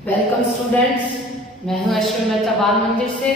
Welcome students, मैं हूं अश्विन मेहता बाल मंदिर से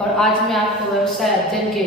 और आज मैं आपको व्यवसाय अध्ययन के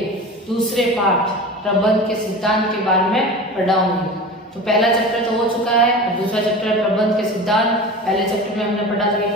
दूसरे पाठ प्रबंध के सिद्धांत के बारे में पढ़ाऊंगी। तो पहला चैप्टर तो हो चुका है और दूसरा चैप्टर है प्रबंध के सिद्धांत। पहले चैप्टर में हमने पढ़ा था कि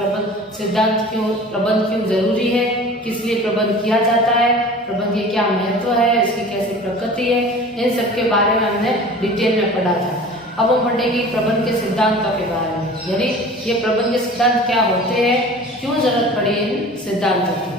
प्रबंध क्यों जरूरी है, किस लिए प्रबंध किया जाता है, प्रबंध के क्या महत्व है, इसकी कैसे प्रकृति है, इन सब के बारे में हमने डिटेल में पढ़ा था। अब हम पढ़ेंगे प्रबंध के सिद्धांतों के बारे में, यानी ये प्रबंध के सिद्धांत क्या होते हैं, क्यों जरूरत पड़ी इन सिद्धांतों की।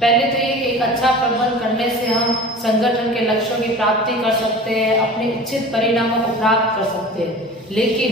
पहले तो ये कि एक अच्छा प्रबंध करने से हम संगठन के लक्ष्यों की प्राप्ति कर सकते हैं, अपने इच्छित परिणामों को प्राप्त कर सकते हैं। लेकिन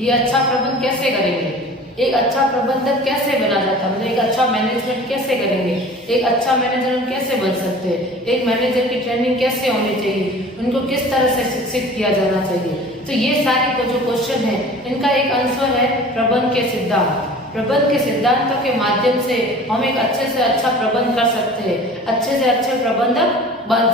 ये अच्छा प्रबंध कैसे करेंगे, एक अच्छा प्रबंधक कैसे बना जाता है, मतलब एक अच्छा मैनेजमेंट कैसे करेंगे, एक अच्छा मैनेजर हम कैसे बन सकते हैं, एक मैनेजर की ट्रेनिंग कैसे होनी चाहिए, उनको किस तरह से शिक्षित किया जाना चाहिए। तो ये सारे को जो क्वेश्चन है इनका एक आंसर है प्रबंध के सिद्धांत। प्रबंध के सिद्धांतों के माध्यम से हम एक अच्छे से अच्छा प्रबंध कर सकते हैं, अच्छे से अच्छे प्रबंधक बन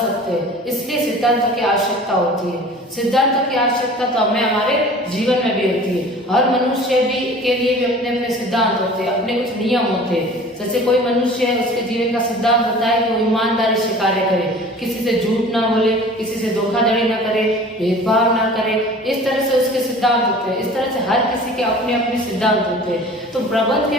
सकते हैं। इसलिए सिद्धांतों की आवश्यकता होती है। सिद्धांतों की आवश्यकता तो हमें हमारे जीवन में भी होती है। हर मनुष्य भी के लिए भी अपने अपने सिद्धांत होते हैं, अपने कुछ नियम होते हैं। जैसे कोई मनुष्य है, उसके जीवन का सिद्धांत होता है कि वो ईमानदारी से कार्य करे, किसी से झूठ ना बोले, किसी से धोखाधड़ी ना करे, भेदभाव ना करे। इस तरह से उसके सिद्धांत होते हैं। इस तरह से हर किसी के अपने अपने सिद्धांत होते हैं। तो प्रबंध के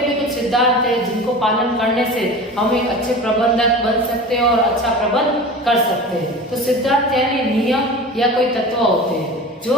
भी कुछ सिद्धांत है जिनको पालन करने से हम एक अच्छे प्रबंधक बन सकते हैं और अच्छा प्रबंध कर सकते हैं। तो सिद्धांत यानी नियम या कोई तत्व होते हैं जो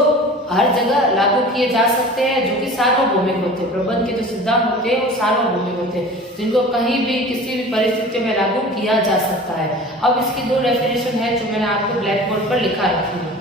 हर जगह लागू किए जा सकते हैं, जो कि सार्वभौमिक होते हैं। प्रबंध के जो सिद्धांत होते हैं वो सार्वभौमिक होते हैं, जिनको कहीं भी किसी भी परिस्थिति में लागू किया जा सकता है। अब इसकी दो डेफिनेशन है जो मैंने आपको ब्लैक बोर्ड पर लिखा रखी है।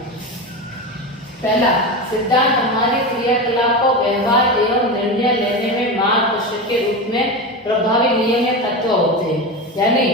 पहला, सिद्धांत हमारे क्रियाकलापों, व्यवहार एवं निर्णय लेने में मार्गदर्शक के रूप में प्रभावी नियम या तत्व होते हैं। यानी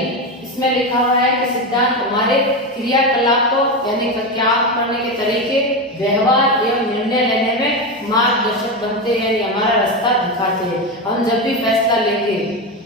इसमें लिखा हुआ है कि सिद्धांत हमारे क्रियाकलापों यानी काम करने के तरीके, व्यवहार एवं निर्णय लेने में मार्गदर्शक बनते हैं, या हमारा रास्ता दिखाते हैं। हम जब भी फैसला लेंगे,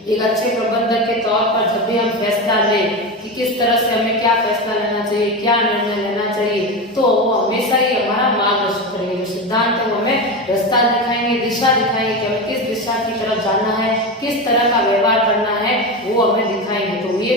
एक अच्छे प्रबंधक के तौर पर जब भी हम फैसला लें कि किस तरह से हमें क्या फैसला लेना चाहिए, क्या निर्णय लेना चाहिए, तो वो हमेशा ही हमारा मार्गदर्शन करेंगे। जो सिद्धांत है वो हमें रास्ता दिखाएंगे, दिशा दिखाएंगे कि हमें किस दिशा की तरफ जाना है, किस तरह का व्यवहार करना है, वो हमें दिखाएंगे। तो ये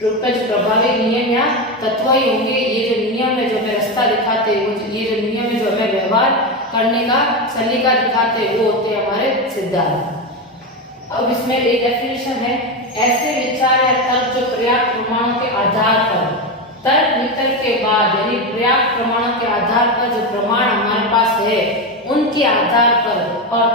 प्रभावी नियम या तत्व ही होंगे। ये जो नियम है जो हमें रास्ता दिखाते हैं, ये जो नियम है जो हमें व्यवहार करने का सलीका दिखाते हैं, वो होते हैं हमारे सिद्धांत। अब इसमें एक डेफिनेशन है, ऐसे विचार या तर्क जो पर्याप्त प्रमाणों के आधार पर तर्क वितर्क के बाद, यानी पर्याप्त प्रमाणों के आधार पर जो प्रमाण हमारे पास है उनके आधार पर, और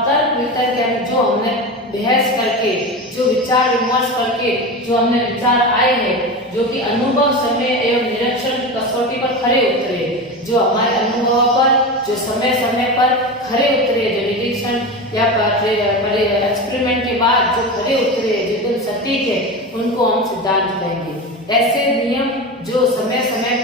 तर्क वितर्क यानी जो हमने बहस करके, जो विचार विमर्श करके जो हमने विचार आए हैं, जो कि अनुभव, समय एवं निरीक्षण की कसौटी पर खरे उतरे, जो हमारे अनुभव पर, जो समय समय पर खरे उतरे, जो निरीक्षण या एक्सपेरिमेंट के बाद जो खरे उतरे, जो सटीक है, उनको हम सिद्धांत कहेंगे। ऐसे नियम जो समय समय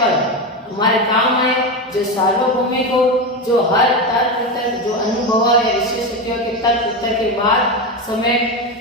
पर हमारे काम आए, जो सार्वभौमिक हो, जो हर तर्क वितर्क, जो अनुभव या विशेषज्ञों के तर्क वितर्क के बाद समय,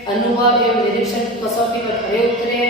अनुभव एवं निरीक्षण की कसौटी पर खरे उतरे,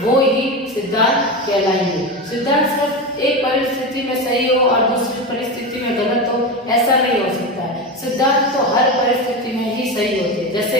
वो ही सिद्धांत कहलाएंगे। सिद्धांत सिर्फ एक परिस्थिति में सही हो और दूसरी परिस्थिति में गलत हो, ऐसा नहीं हो सकता है। सिद्धांत तो हर परिस्थिति में ही सही होते हैं। जैसे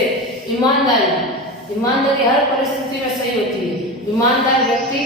ईमानदारी हर परिस्थिति में सही होती है। ईमानदार व्यक्ति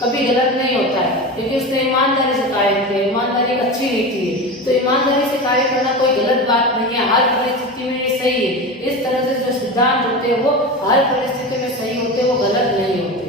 कभी गलत नहीं होता है क्योंकि उसने ईमानदारी से कार्य किया। ईमानदारी एक अच्छी नीति है, तो ईमानदारी से कार्य करना कोई गलत बात नहीं है, हर परिस्थिति में ये सही है। इस तरह से जो सिद्धांत होते हैं वो हर परिस्थिति में सही होते हैं, वो गलत नहीं होते।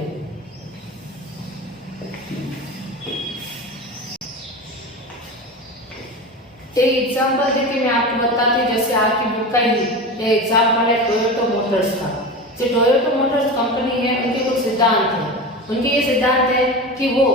एक एग्जाम्पल देके मैं आपको बताती हूँ। जैसे आपकी बुक का ही एग्जाम्पल है टोयोटा मोटर्स का। जो टोयोटा मोटर्स कंपनी है, उनके कुछ सिद्धांत है। उनके ये सिद्धांत है कि वो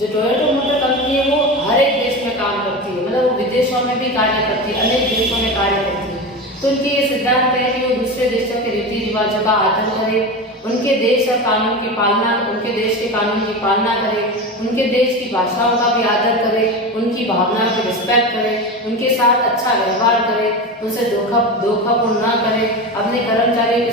जो टोयोटा मोटर कंपनी है वो हर एक देश में काम करती है, मतलब वो विदेशों में भी कार्य करती है, अनेक देशों में कार्य करती है। तो उनके ये सिद्धांत है कि वो दूसरे देशों के रीति रिवाजों का आदर करे, उनके देश और कानून की पालना, उनके देश के कानून की पालना करे, उनके देश की भाषाओं का भी आदर करे, उनकी भावनाओं की रिस्पेक्ट करे, उनके साथ अच्छा व्यवहार करे, उनसे धोखापूर्ण ना करे, अपने कर्मचारियों के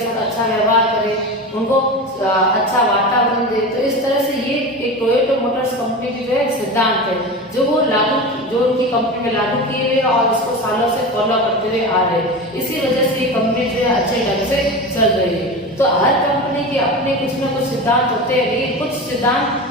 साथ अच्छा व्यवहार करे, उनको अच्छा वातावरण दे। तो इस तरह से ये एक टोयोटा मोटर्स कंपनी की जो है सिद्धांत है जो वो जो उनकी कंपनी में लागू किए हुए और इसको सालों से फॉलो करते हुए आ रहे हैं। इसी वजह से ये कंपनी जो है अच्छे ढंग से चल रही है। तो हर कंपनी के अपने कुछ ना कुछ सिद्धांत होते हैं, लेकिन कुछ सिद्धांत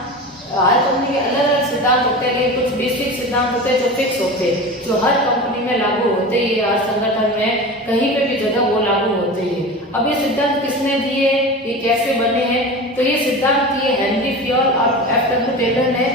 हर कंपनी के अलग अलग सिद्धांत होते हैं, लेकिन कुछ बेसिक सिद्धांत होते हैं जो फिक्स होते हैं, जो हर कंपनी में लागू होते ही, हर संगठन में कहीं पे भी जगह वो लागू होते ही। अब ये सिद्धांत किसने दिए, ये कैसे बने हैं? तो ये सिद्धांत दिए हेनरी फ्योल और F.W. टेलर ने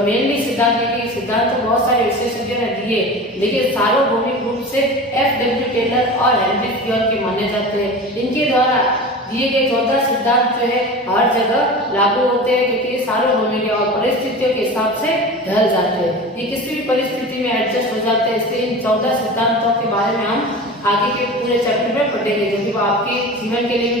मेनली सिद्धांत दिए। सिद्धांत तो बहुत सारे विशेषज्ञों ने दिए, लेकिन सार्वभौमिक रूप से F.W. टेलर और हेनरी फ्योल के माने जाते हैं। इनके द्वारा दिए गए 14 सिद्धांत जो है हर जगह लागू होते हैं, क्योंकि ये सार्वभौमिक है और परिस्थितियों के हिसाब से ढल जाते हैं, ये किसी भी परिस्थिति में एडजस्ट हो जाते हैं। इसलिए इन 14 सिद्धांतों के बारे में हम आगे के पूरे चैप्टर में पढ़ेंगे, जो कि आपके जीवन के लिए भी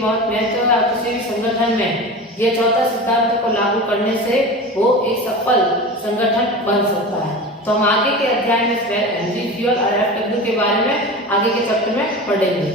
बहुत महत्व है। किसी भी संगठन में ये 14 सिद्धांतों को लागू करने से वो एक सफल संगठन बन सकता है। तो हम आगे के अध्याय में हेनरी फ्योल और F.W. के बारे में आगे के चैप्टर में पढ़ेंगे।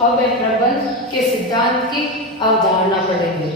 अब प्रबंध के सिद्धांत की अवधारणा पढ़ेंगे।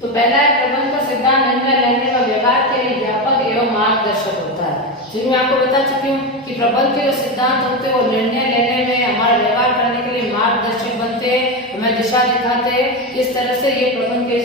तो पहला है प्रबंध का सिद्धांत निर्णय लेने व व्यवहार के लिए व्यापक एवं मार्गदर्शक होता है। जिसमें मैं आपको बता चुकी हूँ कि प्रबंध के जो सिद्धांत होते हैं वो निर्णय लेने में, हमारा व्यवहार करने के लिए मार्गदर्शक बनते हैं, हमें दिशा दिखाते हैं। इस तरह से ये प्रबंध के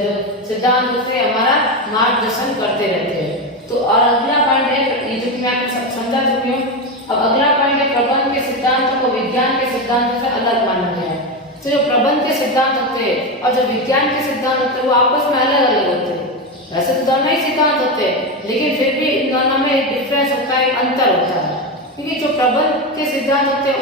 जो सिद्धांत होते हैं हमारा मार्गदर्शन करते रहते हैं। तो और अगला पॉइंट है, ये जो मैं आपको समझा चुकी हूँ। अब अगला पॉइंट है प्रबंध के सिद्धांतों को विज्ञान के सिद्धांतों से अलग माना गया है। तो जो प्रबंध के सिद्धांत होते हैं और जो विज्ञान के सिद्धांत होते हैं वो आपस में अलग अलग होते हैं। वैसे तो दोनों ही सिद्धांत होते हैं, लेकिन फिर भी इन दोनों में एक डिफरेंस होता है, एक अंतर होता है। क्योंकि जो प्रबंध के सिद्धांत होते हैं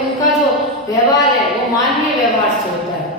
उनका जो व्यवहार है वो मानवीय व्यवहार से होता है।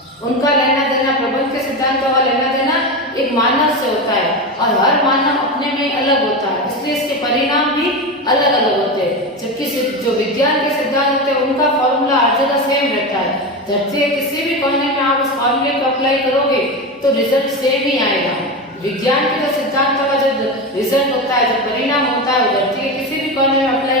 उनका लेना देना, प्रबंध के सिद्धांतों का लेना देना एक मानव से होता है और हर मानव अपने में अलग होता है, इसलिए इसके परिणाम भी अलग अलग होते हैं। जबकि जो विज्ञान के सिद्धांत होते हैं उनका फॉर्मूला हर जगह सेम रहता है। धरती के किसी भी कोने में आप उस फॉर्मूले को अप्लाई करोगे तो रिजल्ट सेम ही आएगा। विज्ञान के जो सिद्धांतों का जो रिजल्ट होता है, जो परिणाम होता है, धरती के किसी भी कोने में अप्लाई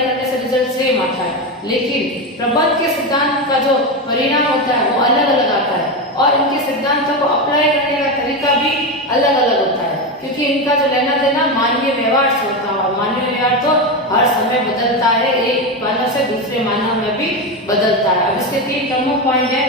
करने से रिजल्ट सेम आता है। लेकिन प्रबंध के सिद्धांत का जो परिणाम होता है वो अलग अलग आता है और इनके सिद्धांतों को अप्लाई करने का तरीका भी अलग अलग होता है, क्योंकि इनका जो लेना देना मानवीय व्यवहार से होता है। और मानवीय व्यवहार तो हर समय बदलता है, एक मानव से दूसरे मानव में भी बदलता है। अब इसके 3 प्रमुख पॉइंट है।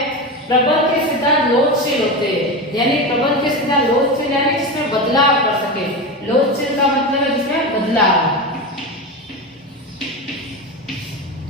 प्रबंध के सिद्धांत लोचशील होते हैं, यानी प्रबंध के सिद्धांत लोचशील यानी जिसमें बदलाव कर सके। लोचशील का मतलब है जिसमें बदलाव।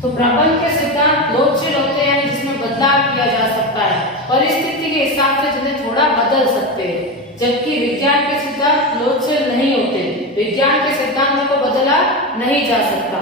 तो प्रबंध के सिद्धांत लोचशील होते हैं, यानी जिसमें बदलाव किया जा सकता है, परिस्थिति के हिसाब से जिन्हें थोड़ा बदल सकते हैं। जबकि विज्ञान के सिद्धांत लोचशील नहीं होते, विज्ञान के सिद्धांतों को बदला नहीं जा सकता।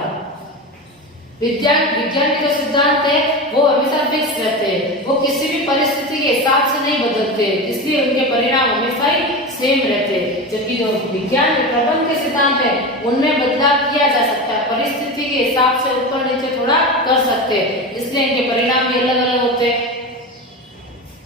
विज्ञान के जो सिद्धांत है वो हमेशा फिक्स रहते हैं, वो किसी भी परिस्थिति के हिसाब से नहीं बदलते, इसलिए उनके परिणाम हमेशा ही सेम रहते हैं। जबकि जो विज्ञान के प्रबंध के सिद्धांत है उनमें बदलाव किया जा सकता है, परिस्थिति के हिसाब से ऊपर नीचे थोड़ा कर सकते हैं, इसलिए इनके परिणाम भी अलग अलग होते हैं।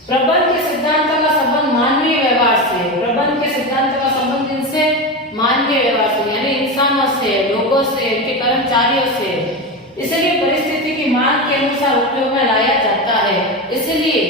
प्रबंध के सिद्धांतों का संबंध मानवीय व्यवहार से है। प्रबंध के सिद्धांतों का संबंध इनसे मानवीय व्यवहार से, यानी इंसानों से, लोगों से, उनके कर्मचारियों से, इसलिए परिस्थिति की मांग के अनुसार उपयोग में लाया जाता है। इसलिए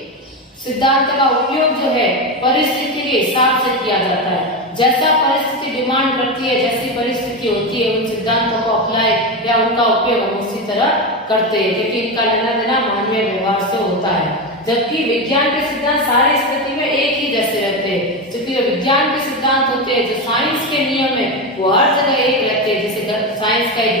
सिद्धांत का उपयोग जो है परिस्थिति के हिसाब से किया जाता है। जैसा परिस्थिति डिमांड करती है, जैसी परिस्थिति होती है, उन सिद्धांतों को अप्लाई या उनका उपयोग हम उसी तरह करते हैं, क्योंकि इनका लेना देना मानवीय व्यवहार से होता है। जबकि विज्ञान के सिद्धांत सारी स्थिति में एक ही जैसे रहते हैं। क्योंकि जो विज्ञान के सिद्धांत होते हैं, जो साइंस के नियम है, वो हर जगह एक रहते हैं। जैसे साइंस का एक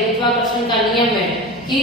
गुरुत्वाकर्षण का नियम है कि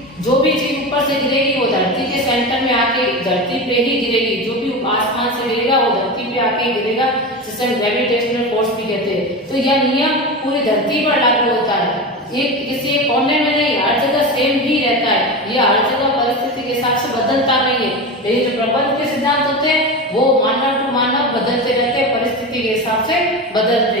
जो भी चीज ऊपर से गिरेगी वो धरती के सेंटर में आके धरती पे ही गिरेगी, जो भी आसमान से गिरेगा वो धरती पे आके गिरेगा, जिसे हम ग्रेविटेशनल फोर्स भी कहते हैं। तो यह नियम पूरी धरती पर लागू होता है, एक किसी एक कोने में नहीं, हर जगह सेम ही रहता है। यह हर जगह परिस्थिति के हिसाब से बदलता नहीं है। लेकिन जो प्रबंध के सिद्धांत होते हैं वो मानव टू मानव बदलते रहते हैं, परिस्थिति के हिसाब से बदलते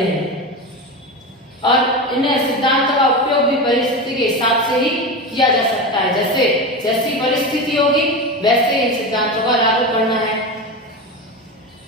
हैं और इन्हें सिद्धांतों का उपयोग भी परिस्थिति के हिसाब से ही किया जा सकता है। जैसी परिस्थिति होगी वैसे इन सिद्धांतों का लागू करना है।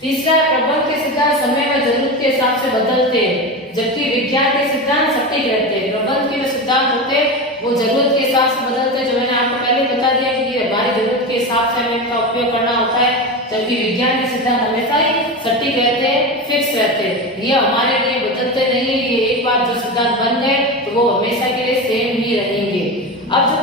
तीसरा, प्रबंध के सिद्धांत समय व जरूरत के हिसाब से बदलते हैं, जबकि विज्ञान के सिद्धांत सटीक रहते हैं। प्रबंध के जो सिद्धांत होते हैं वो जरूरत के हिसाब से बदलते हैं, जो मैंने आपको पहले ही बता दिया कि ये हमारी जरूरत के हिसाब से हमें इनका उपयोग करना होता है, जबकि विज्ञान के सिद्धांत हमेशा ही सटीक रहते हैं, फिक्स रहते हैं, ये हमारे लिए बदलते नहीं है। ये एक बार जो सिद्धांत बन गए तो वो हमेशा के लिए सेम ही रहेंगे। अब जो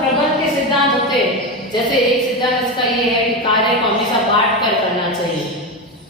प्रबंध के सिद्धांत होते हैं, जैसे एक सिद्धांत इसका ये है कि कार्य को हमेशा बांट कर करना चाहिए,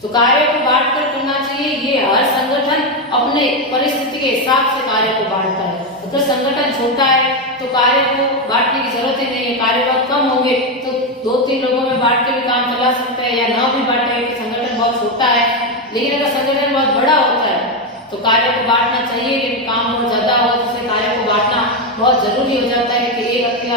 तो कार्य को बांट कर करना चाहिए। ये हर संगठन अपने परिस्थिति के हिसाब से कार्य को बांटता है। अगर संगठन छोटा है तो कार्य को बांटने की जरूरत ही नहीं है, कार्य बहुत कम होंगे तो 2-3 लोगों में बांट के भी काम चला सकता है, या ना भी बांटे कि संगठन बहुत छोटा है। लेकिन अगर संगठन बहुत बड़ा होता है तो कार्य को बांटना चाहिए, लेकिन काम बहुत ज्यादा हो जिससे कार्य को बांटना बहुत जरूरी हो जाता है कि एक अकेला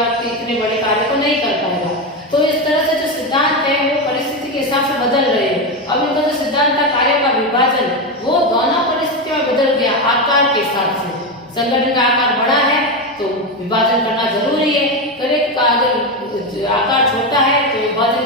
व्यक्ति इतने बड़े कार्य को नहीं कर पाएगा। तो इस तरह से जो सिद्धांत है वो परिस्थिति के हिसाब से बदल रहे हैं। अब इनका जो सिद्धांत था कार्य का विभाजन, वो दोनों परिस्थितियों में बदल गया आकार के हिसाब से। संगठन का आकार बड़ा है तो विभाजन करना जरूरी है, करेक्ट का अगर आकार छोटा है तो विभाजन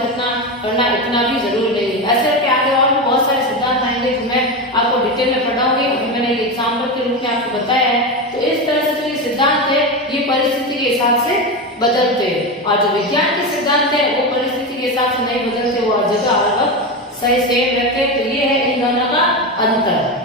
करना इतना भी जरूरी नहीं है। ऐसे करके आगे और भी बहुत सारे सिद्धांत आएंगे जो मैं आपको डिटेल में पढ़ाऊंगी, अभी मैंने एक एग्जाम्पल के रूप में आपको बताया है। तो इस तरह से जो ये सिद्धांत है ये परिस्थिति के हिसाब से बदलते हैं, और जो विज्ञान के सिद्धांत है वो परिस्थिति के हिसाब से नहीं बदलते, वो हर जगह हर वक्त सही सेम रहते हैं। तो ये है इन दोनों का अंतर।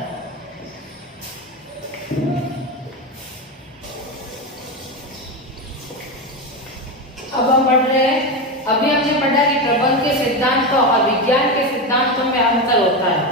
अब हम पढ़ रहे हैं, अभी हमने पढ़ा कि प्रबंध के सिद्धांतों और विज्ञान के सिद्धांतों में अंतर होता है,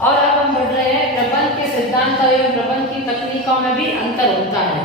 और अब हम पढ़ रहे हैं प्रबंध के सिद्धांतों एवं प्रबंध की तकनीकों में भी अंतर होता है।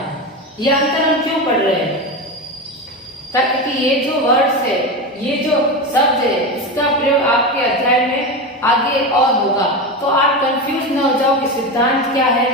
यह अंतर हम क्यों पढ़ रहे हैं? ताकि ये जो वर्ड्स है, ये जो शब्द है, इसका प्रयोग आपके अध्याय में आगे और होगा, तो आप कंफ्यूज न हो जाओ कि सिद्धांत क्या है,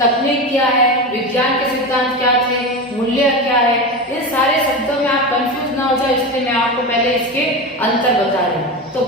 तकनीक क्या है, विज्ञान के सिद्धांत क्या थे, मूल्य क्या है। इन सारे शब्दों में आप कंफ्यूज ना हो जाए, इसलिए मैं आपको पहले इसके अंतर बता रही हूँ। तो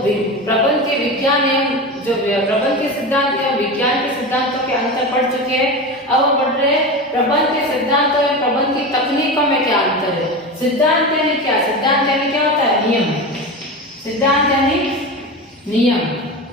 प्रबंध के विज्ञान एवं जो प्रबंध के सिद्धांत एवं विज्ञान के सिद्धांतों के अंतर पढ़ चुके हैं। अब हम पढ़ रहे हैं प्रबंध के सिद्धांतों एवं प्रबंध की तकनीकों में क्या अंतर है। सिद्धांत यानी क्या? सिद्धांत यानी क्या होता है? नियम। सिद्धांत यानी नियम,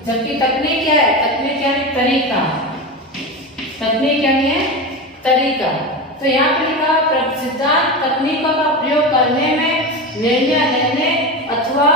जबकि तकनीक क्या है? तकनीक यानी तरीका। तकनीक यानी है तरीका। तो यहाँ पे लिखा सिद्धांत तकनीकों का प्रयोग करने में, निर्णय लेने अथवा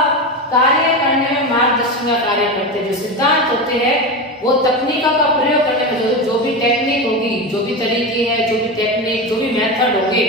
कार्य करने में मार्गदर्शन का कार्य करते हैं। जो सिद्धांत होते हैं वो तकनीकों का प्रयोग करने में, जो भी टेक्निक होगी, जो भी तरीके हैं, जो भी टेक्निक, जो भी मेथड होंगे,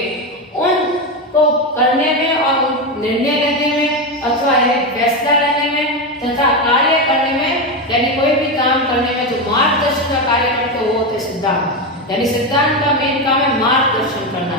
उनको करने में और निर्णय लेने में अथवा फैसला लेने में तथा कार्य करने में, यानी कोई भी काम करने में जो मार्गदर्शन का कार्य करते हैं वो होते सिद्धांत। यानी सिद्धांत का मेन काम है मार्गदर्शन करना,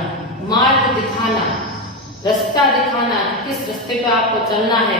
मार्ग दिखाना, रास्ता दिखाना, किस रास्ते पे आपको चलना है,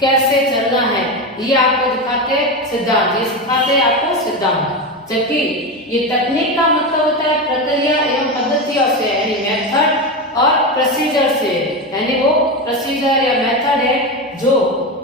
कैसे चलना है, ये आपको दिखाते सिद्धांत, ये सिखाते हैं आपको सिद्धांत। जबकि ये तकनीक का मतलब होता है प्रक्रिया एवं पद्धतियों से, यानी मेथड और प्रोसीजर से। यानी वो प्रोसीजर या मेथड है जो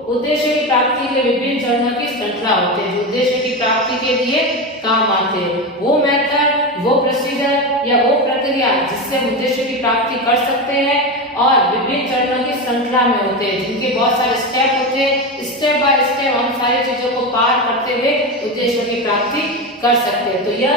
उद्देश्य की प्राप्ति के विभिन्न चरणों की श्रृंखला होते हैं, जो उद्देश्य की प्राप्ति के लिए काम आते हैं। वो मेथड, वो प्रोसीजर या वो प्रक्रिया जिससे हम उद्देश्य की प्राप्ति कर सकते हैं, और विभिन्न चरणों की श्रृंखला में होते हैं, जिनके बहुत सारे स्टेप होते हैं। स्टेप बाय स्टेप हम सारी चीजों को पार करते हुए उद्देश्य की प्राप्ति कर सकते हैं। तो यह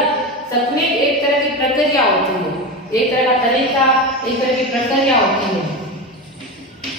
तकनीक एक तरह की प्रक्रिया होती है, एक तरह का तरीका, एक तरह की प्रक्रिया होती है,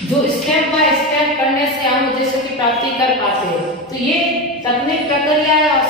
जो स्टेप बाय स्टेप करने से हम उद्देश्य की प्राप्ति कर पाते हैं। तो ये तकनीक प्रक्रिया है, और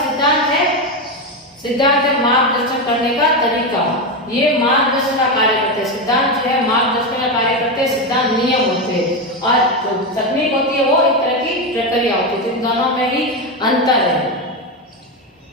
सिद्धांत है मार्गदर्शन करने का तरीका। ये मार्गदर्शन का कार्य करते हैं। सिद्धांत जो है मार्गदर्शन का कार्य करते हैं, सिद्धांत नियम होते हैं, और जो तकनीक होती है वो एक तरह की प्रक्रिया होती है। तो इन दोनों में ही अंतर है,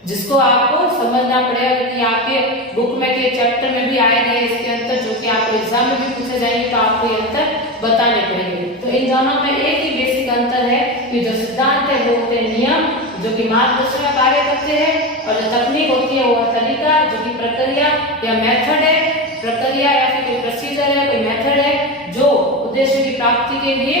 जिसको आपको समझना पड़ेगा, क्योंकि आपके बुक में के चैप्टर में भी आएंगे इसके अंतर, जो कि आपको एग्जाम में भी पूछे जाएंगे, तो आपको ये अंतर बताने पड़ेंगे। तो इन दोनों में एक ही बेसिक अंतर है कि जो सिद्धांत है वो होते हैं नियम, जो कि मार्गदर्शन का कार्य करते हैं, और जो तकनीक होती है वो तरीका, जो कि प्रक्रिया या मेथड है, प्रक्रिया या फिर कोई प्रोसीजर है, कोई मेथड है, जो उद्देश्य की प्राप्ति के लिए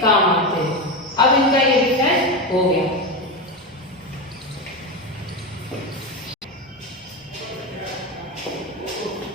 काम आते हैं। अब इनका ये डिफरेंस हो गया।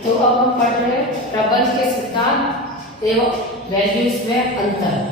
तो अब हम पढ़ रहे हैं प्रबंध के सिद्धांत एवं वैल्यूज में अंतर।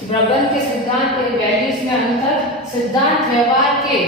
प्रबंध के सिद्धांत एवं वैल्यूज में अंतर। सिद्धांत व्यवहार के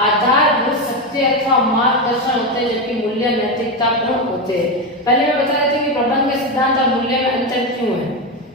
आधारभूत सत्य सत्य अथवा मार्गदर्शन होते हैं, जबकि मूल्य नैतिकतापूर्ण होते हैं। पहले मैं बता रही थी कि प्रबंध के सिद्धांत और मूल्य में अंतर क्यों है।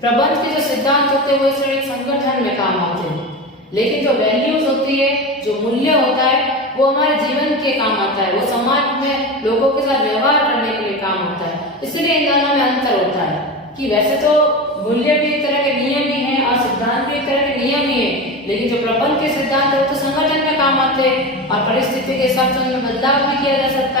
प्रबंध के जो सिद्धांत होते हैं वो इस एक संगठन में काम आते हैं, लेकिन जो वैल्यूज होती है, जो मूल्य होता है, वो हमारे जीवन के काम आता है, वो समाज में लोगों के साथ व्यवहार करने के लिए काम होता है। इसलिए इन दोनों में अंतर होता है कि वैसे तो मूल्य भी एक तरह के नियम ही हैं और सिद्धांत भी एक तरह के नियम ही है, लेकिन जो प्रबंध के सिद्धांत है वो तो संगठन में काम आते हैं और परिस्थिति के हिसाब से उनमें बदलाव भी किया जा सकता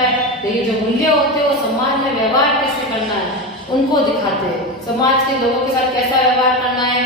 है। लेकिन जो मूल्य होते हैं वो समाज में व्यवहार कैसे करना है उनको दिखाते हैं, समाज के लोगों के साथ कैसा व्यवहार करना है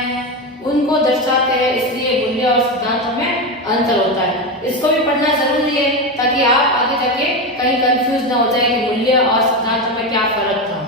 उनको दर्शाते हैं। इसलिए मूल्य और सिद्धांतों में अंतर होता है। इसको भी पढ़ना जरूरी है ताकि आप आगे जाके कहीं कंफ्यूज ना हो जाए कि मूल्य और सिद्धांतों में क्या फर्क था।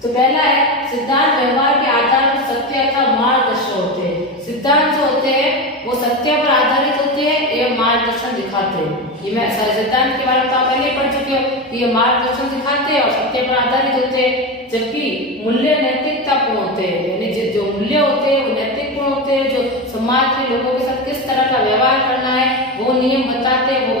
तो पहला है सिद्धांत व्यवहार के आधार पर सत्य अथवा मार्गदर्शन होते हैं। सिद्धांत जो होते हैं वो सत्य पर आधारित होते हैं एवं मार्गदर्शन दिखाते हैं। ये मैं सिद्धांत के बारे में तो आप पहले पढ़ चुके हो, ये मार्गदर्शन दिखाते हैं और सत्य पर आधारित होते हैं, जबकि मूल्य नैतिकतापूर्ण होते हैं। यानी जो मूल्य होते हैं वो नैतिकपूर्ण होते हैं, जो समाज के लोगों के साथ किस तरह का व्यवहार करना है वो नियम बताते हैं, वो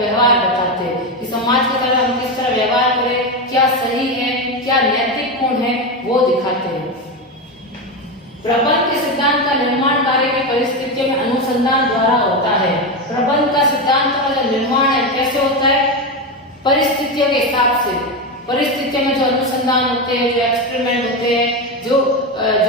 व्यवहार बताते हैं कि समाज के साथ हम किस तरह व्यवहार करें, क्या सही है, क्या नैतिकपूर्ण है, वो दिखाते हैं। प्रबंध के सिद्धांत का निर्माण कार्य की परिस्थितियों में अनुसंधान द्वारा होता है। प्रबंध का सिद्धांत का जो निर्माण है कैसे होता है, परिस्थितियों के हिसाब से। परिस्थितियों में जो अनुसंधान होते हैं, जो एक्सपेरिमेंट होते हैं, जो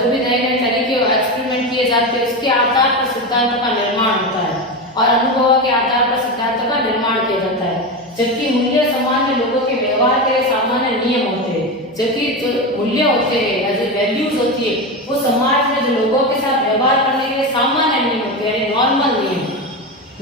भी नए नए तरीके एक्सपेरिमेंट किए जाते हैं, उसके आधार पर सिद्धांतों का निर्माण होता है और अनुभवों के आधार पर सिद्धांतों का निर्माण किया जाता है। जबकि मूल्य समाज में लोगों के व्यवहार के सामान्य नियम होते हैं, जबकि जो मूल्य होते हैं या जो वैल्यूज होती है वो समाज में जो लोगों के साथ व्यवहार करने के लिए सामान्य नियम होते हैं, यानी नॉर्मल नियम,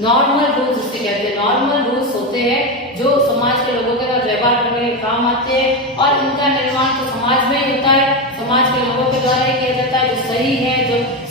नॉर्मल रूल्स जिसे कहते हैं। नॉर्मल रूल्स होते हैं जो समाज के लोगों के साथ व्यवहार करने के काम आते हैं और इनका निर्माण तो समाज में ही होता है, समाज के लोगों के द्वारा ही किया जाता है। जो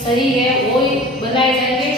सही है वो ही बनाए जाएंगे।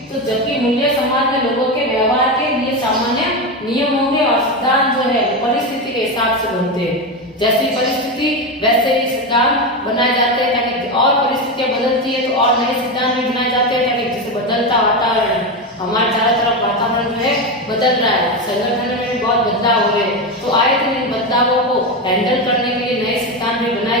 तो जबकि मूल्य समाज में लोगों के व्यवहार के लिए सामान्य नियम होंगे और सिद्धांत जो है परिस्थिति के हिसाब से बनते हैं। जैसी परिस्थिति वैसे ही सिद्धांत बनाए जाते हैं, ताकि और परिस्थितियां बदलती है तो और नए सिद्धांत भी बनाए जाते हैं, ताकि जैसे बदलता वातावरण, हमारे चारों तरफ वातावरण जो है बदल रहा है, संगठन में भी बहुत बदलाव हो रहे हैं, तो आए दिन इन बदलावों को हैंडल करने के लिए नए सिद्धांत भी बनाए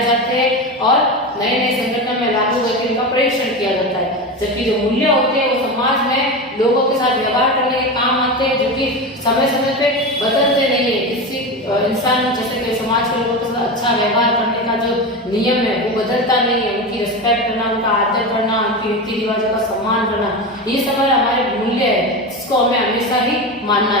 जाते हैं और नए नए संगठन में लागू करके इनका परीक्षण किया जाता है। जबकि जो मूल्य होते हैं वो समाज में लोगों के साथ व्यवहार करने के काम आते हैं, जो कि समय समय पे बदलते नहीं है। किसी इंसान जैसे कि समाज के लोगों के साथ अच्छा व्यवहार करने का जो नियम है वो बदलता नहीं है। उनकी रिस्पेक्ट करना, उनका आदर करना, उनकी रीति रिवाजों का सम्मान करना, ये सब हमारे मूल्य है जिसको हमें हमेशा ही मानना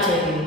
चाहिए।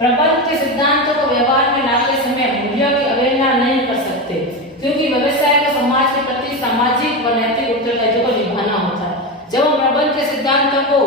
प्रबंध के सिद्धांतों को व्यवहार में लाते समय मूल्यों की अवहेलना नहीं कर सकते, क्योंकि व्यवसाय को समाज के प्रति सामाजिक व नैतिक उत्तरदायित्व को निभाना होता है। जब हम प्रबंध के सिद्धांतों को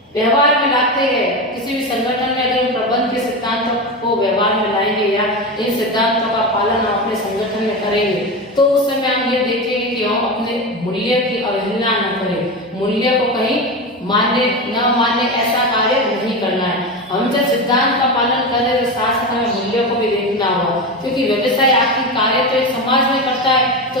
व्यवहार में लाते हैं, किसी भी संगठन में अगर हम प्रबंध के सिद्धांतों को व्यवहार में लाएंगे या इन सिद्धांतों का पालन अपने संगठन में करेंगे, तो उस समय हम ये देखेंगे कि हम अपने मूल्य की अवहेलना न करें, मूल्य को कहीं माने न माने ऐसा कार्य नहीं करना है। हम जब सिद्धांत का पालन कर रहे हैं तो साथ साथ हमें मूल्यों को भी देखना होगा, क्योंकि व्यवसाय आखिर कार्य तो एक समाज में करता है, तो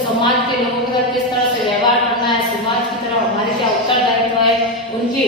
समाज के लोगों के साथ किस तरह से व्यवहार करना है, समाज की तरफ हमारे क्या उत्तरदायित्व है, उनकी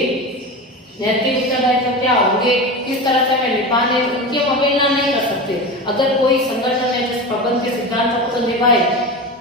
नैतिक उत्तरदायित्व क्या होंगे, किस तरह से हमें निभाने, उनकी हम अवहेलना नहीं कर सकते। अगर कोई संगठन है जिस प्रबंध के सिद्धांतों को तो निभाए,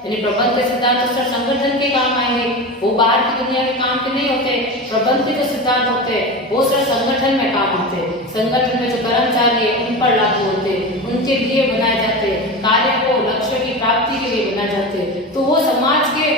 यानी प्रबंध के सिद्धांत तो सिर्फ संगठन के काम आएंगे, वो बाहर की दुनिया के काम के नहीं होते। प्रबंध के जो सिद्धांत होते हैं वो सिर्फ संगठन में काम आते हैं, संगठन में जो कर्मचारी है उन पर लागू होते हैं, उनके लिए बनाए जाते हैं, कार्य को लक्ष्य की प्राप्ति के लिए बनाए जाते हैं, तो वो समाज के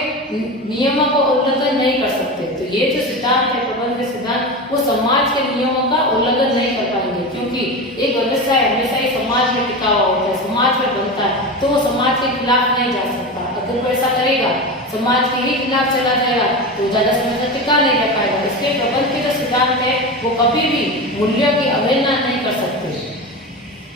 नियमों को उल्लंघन नहीं कर सकते। तो ये जो सिद्धांत है प्रबंध के सिद्धांत, वो समाज के नियमों का उल्लंघन नहीं कर पाएंगे, क्योंकि एक व्यवसाय हमेशा ही समाज में टिका हुआ होता है, समाज में बनता है, तो वो समाज के खिलाफ नहीं जा सकता। अगर वो ऐसा करेगा, समाज के ही खिलाफ चला जाएगा, तो ज्यादा समय तक टिका नहीं रह पाएगा। इसलिए प्रबंध के जो सिद्धांत है वो कभी भी मूल्यों की अवहेलना नहीं कर सकते।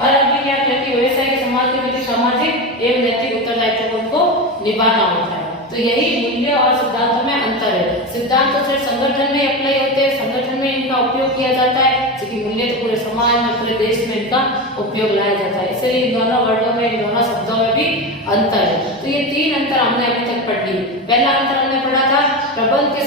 और अभी क्या कहती है, व्यवसाय के समाज के प्रति सामाजिक एवं नैतिक उत्तरदायित्व को उनको निभाना होता है। तो यही मूल्य और सिद्धांतों में अंतर है। सिद्धांत तो सिर्फ संगठन में अप्लाई होते हैं, संगठन में इनका उपयोग किया जाता है, जबकि मूल्य तो पूरे समाज में, पूरे देश में इनका उपयोग लाया जाता है। इसलिए इन दोनों वर्डों में, इन दोनों शब्दों में भी अंतर है। तो ये तीन अंतर हमने अभी तक पढ़ ली। पहला अंतर हमने पढ़ा था प्रबंध के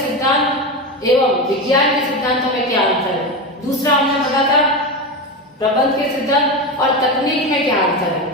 सिद्धांत एवं विज्ञान के सिद्धांतों में क्या अंतर है। दूसरा हमने पढ़ा था प्रबंध के सिद्धांत और तकनीक में क्या अंतर है।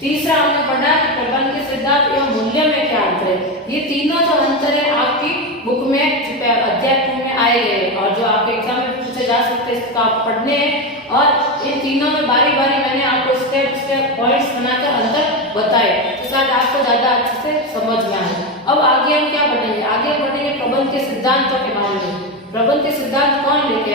तीसरा हमने पढ़ा कि प्रबंध के सिद्धांत एवं मूल्य में क्या अंतर है। ये तीनों जो अंतर है आपकी बुक में अध्याय 2 में आए गए और जो आपके एग्जाम में पूछे जा सकते हैं, इसका आप पढ़ने हैं। और इन तीनों में बारी बारी मैंने आपको स्टेप पॉइंट्स बनाकर अंतर बताए, तो शायद आपको ज्यादा अच्छे से समझ में आए। अब आगे हम क्या पढ़ेंगे, आगे पढ़ेंगे प्रबंध के सिद्धांतों के बारे में। प्रबंध के सिद्धांत कौन लेके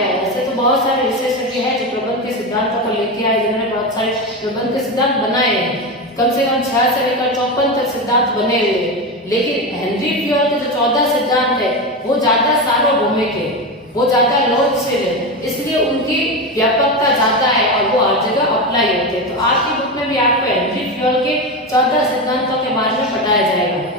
आए? ऐसे तो बहुत सारे विशेषज्ञ हैं जो प्रबंध के सिद्धांतों को लेके आए, जिन्होंने बहुत सारे प्रबंध के सिद्धांत बनाए हैं। कम से कम 6 से लेकर 54 तक सिद्धांत बने हुए हैं। लेकिन हेनरी फ्योल के जो 14 सिद्धांत है वो ज्यादा सार्वभौमिक है, वो ज्यादा लोकप्रिय है, इसलिए उनकी व्यापकता ज्यादा है और वो हर जगह अप्लाई होते हैं। तो आज की बुक में भी आपको हेनरी फ्योल के 14 सिद्धांतों के बारे में पढ़ाया जाएगा।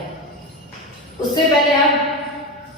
उससे पहले हम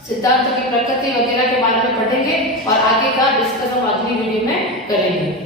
सिद्धांतों की प्रकृति वगैरह के बारे में पढ़ेंगे और आगे का डिस्कस हम अगली वीडियो में करेंगे।